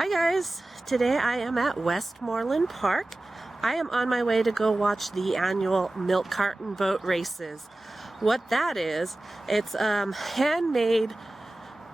Hi guys, today I am at Westmoreland Park. I am on my way to go watch the annual milk carton boat races. What that is, it's handmade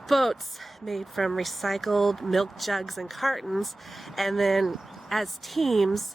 boats made from recycled milk jugs and cartons, and then as teams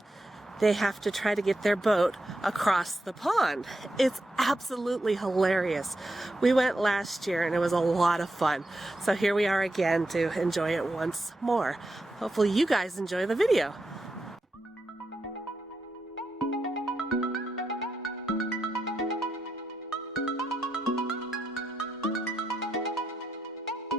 they have to try to get their boat across the pond. It's absolutely hilarious. We went last year and it was a lot of fun. So here we are again to enjoy it once more. Hopefully you guys enjoy the video.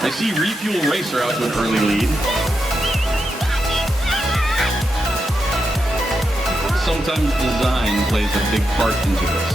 I see Refuel Racer out to an early lead. Sometimes design plays a big part into this.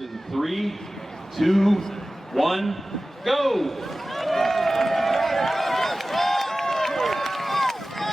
In 3, 2, 1, go!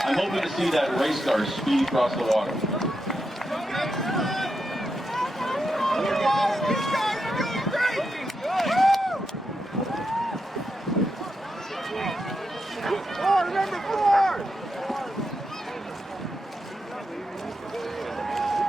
I'm hoping to see that race car speed across the water.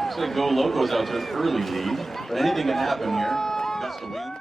Looks like Go Loco's out to an early lead, but anything can happen here. Gust of wind.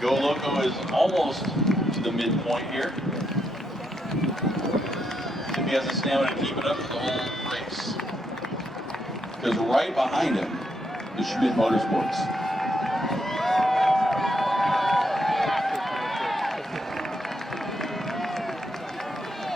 Go Loco is almost to the midpoint here. If he has the stamina to keep it up for the whole race. Because right behind him is Schmidt Motorsports.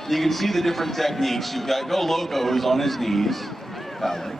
You can see the different techniques. You've got Go Loco, who's on his knees, paddling.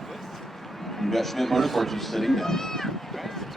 You've got Schmidt Motorsports, who's sitting down.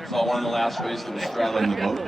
Saw one in the last race that was straddling the boat.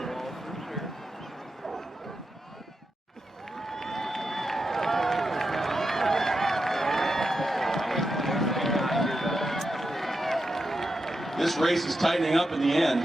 This race is tightening up in the end.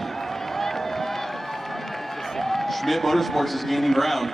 Schmidt Motorsports is gaining ground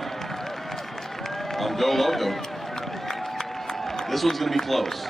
on Go Loco. This one's going to be close.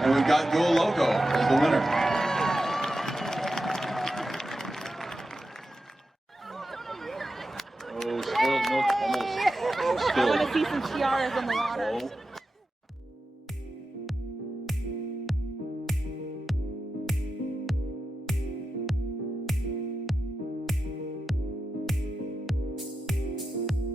And we've got Go Loco as the winner. I want to see some tiaras in the water.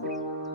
Oh.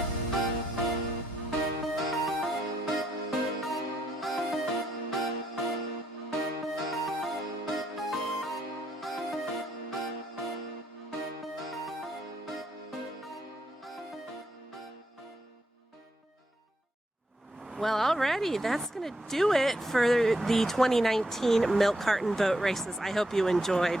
Well, alrighty, that's going to do it for the 2019 milk carton boat races. I hope you enjoyed.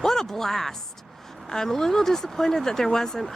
What a blast! I'm a little disappointed that there wasn't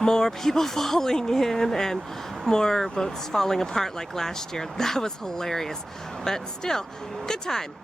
more people falling in and more boats falling apart like last year. That was hilarious. But still, good time.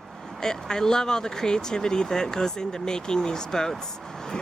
I love all the creativity that goes into making these boats.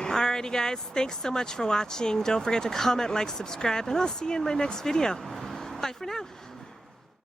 Alrighty guys, thanks so much for watching. Don't forget to comment, like, subscribe, and I'll see you in my next video. Bye for now.